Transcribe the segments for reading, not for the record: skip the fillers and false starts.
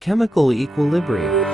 Chemical equilibrium.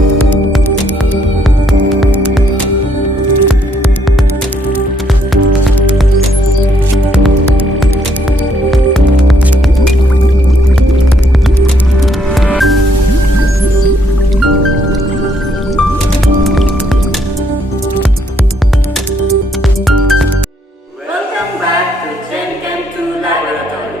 Welcome back to GenChem 2 Laboratory.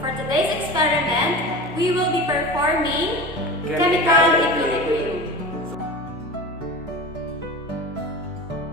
For today's experiment, we will be performing chemical equilibrium.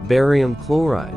Barium chloride.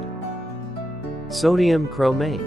Sodium chromate.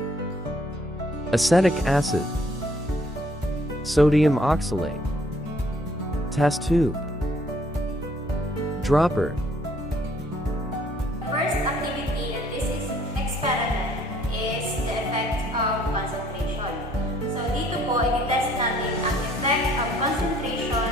Acetic acid. Sodium oxalate. Test tube. Dropper. First activity in this experiment is the effect of concentration. So dito po, i-test natin ang effect of concentration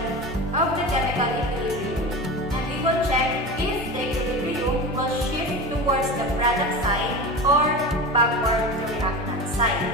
of the chemical equilibrium. And we will check if the equilibrium will shift towards the product side or backward to reactant side.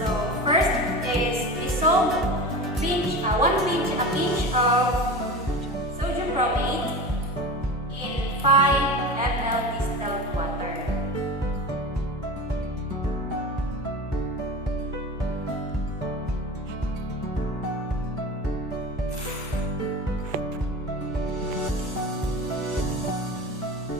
So first is dissolve a pinch of sodium bromate in 5 ml distilled water.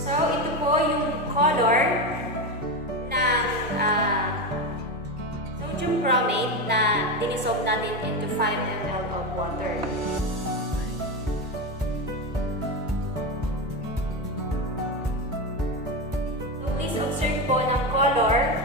So, ito po yung color ng sodium bromate na dinisolve natin into 5 ml of water. So, please observe po ng color.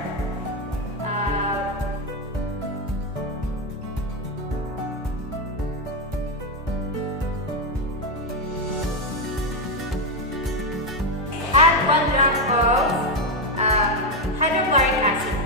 Add 1 gram of hydrochloric acid.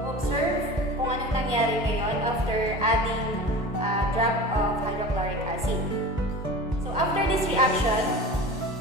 Observe kung anong nangyari ngayon after adding a drop of hydrochloric acid. So after this reaction,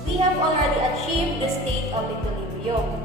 we have already achieved the state of equilibrium.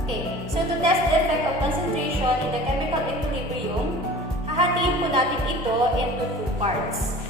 Okay, so to test the effect of concentration in the chemical equilibrium, hahatiin po natin ito into 2 parts.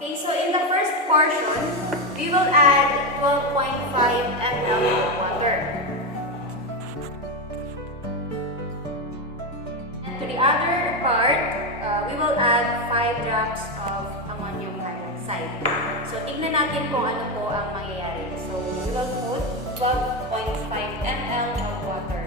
Okay, so in the first portion, we will add 12.5 ml of water. And to the other part, we will add 5 drops of ammonium hydroxide. So tignan natin kung ano po ang mangyayari. So we will put 12.5 ml of water.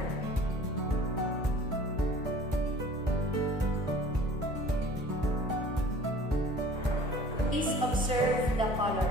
Please observe the color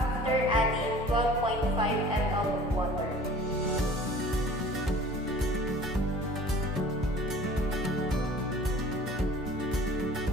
after adding 12.5 ml of water.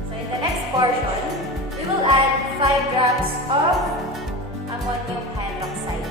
So in the next portion, we will add 5 drops of ammonium hydroxide.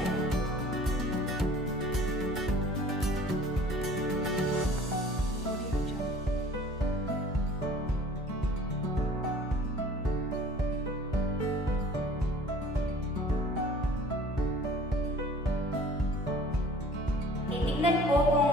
Tignan po kung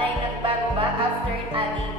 may nagbago ba after adding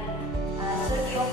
sodium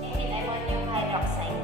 and ammonium hydroxide.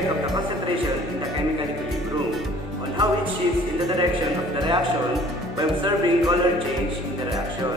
effect of the concentration in the chemical equilibrium on how it shifts in the direction of the reaction by observing color change in the reaction.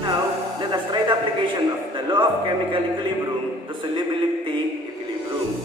Now, let us try the application of the law of chemical equilibrium to solubility equilibrium.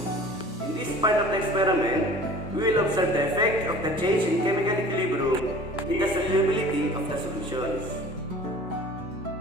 In this part of the experiment, we will observe the effect of the change in chemical equilibrium in the solubility of the solutions.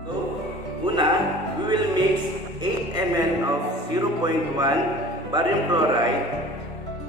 So, una, we will mix 8 ml of 0.1 barium chloride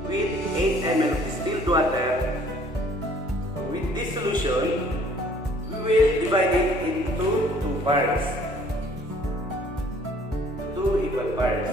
with 8 ml of distilled water. With this solution, we will divide it into two parts, two equal parts.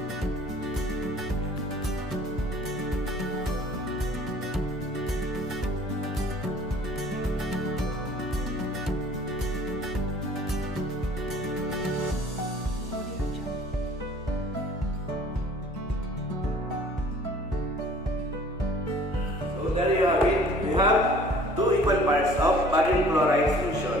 So there you have it. We have two equal parts of barium chloride solution.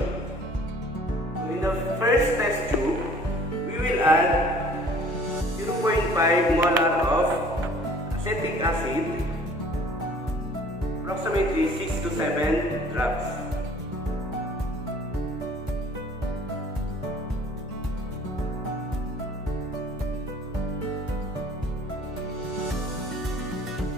So in the first test tube, we will add 0.5 molar of acetic acid, approximately 6 to 7 drops.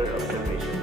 Observation.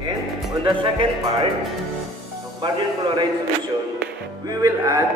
And on the second part of barium chloride solution, we will add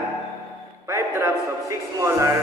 5 drops of 6 molar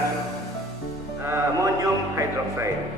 ammonium hydroxide.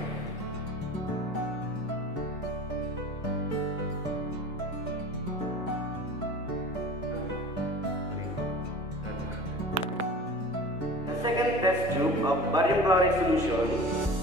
The second test tube of barium chloride solution,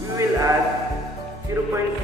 we will add 0.6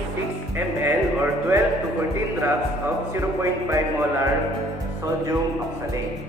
ml or 12 to 14 drops of 0.5 molar sodium oxalate.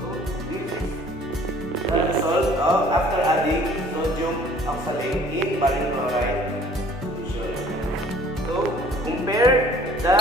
So this is the result of after adding sodium oxalate in barium chloride solution. So compare the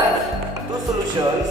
two solutions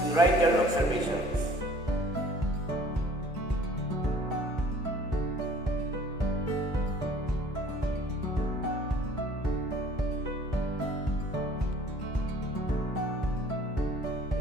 and write your observations.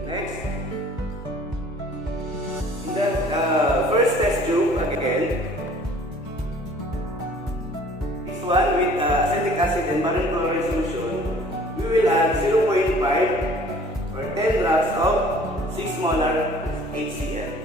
Next, in the first test tube again, this one with acetic acid and barium chloride solution, we will add 0.5 or 10 drops of 6 molar HCl.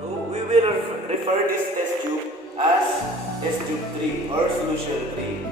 So we will refer this test tube as test tube 3 or solution 3.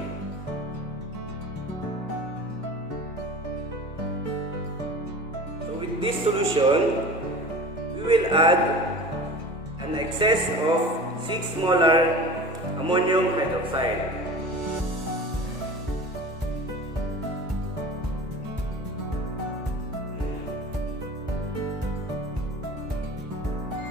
So with this solution, we will add an excess of 6 molar ammonium hydroxide.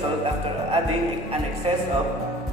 result after adding an excess of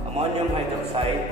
ammonium hydroxide.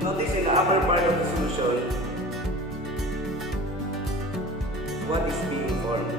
Notice in the upper part of the solution what is being formed.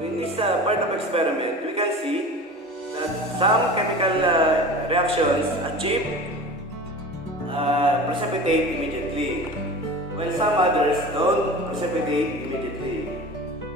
In this part of experiment, we can see that some chemical reactions achieve precipitate immediately, while some others don't precipitate immediately.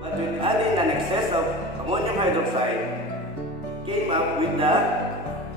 But with adding an excess of ammonium hydroxide, came up with the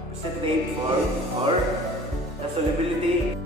precipitate form or the solubility.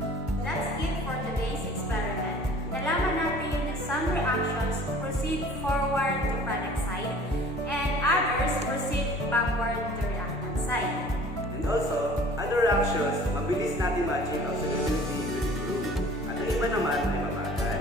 That's it for today's experiment. Nalaman natin na some reactions proceed forward to product side and others proceed backward to reactant side. And also, other reactions, mabilis natin ma-achieve ang solubility equilibrium. At ang iba naman ay mabagal.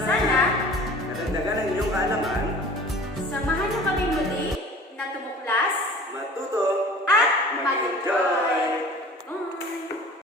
Sana, Nadagdagan ang inyong kaalaman, samahan niyo kami muli na tumuklas matuto at mag-enjoy!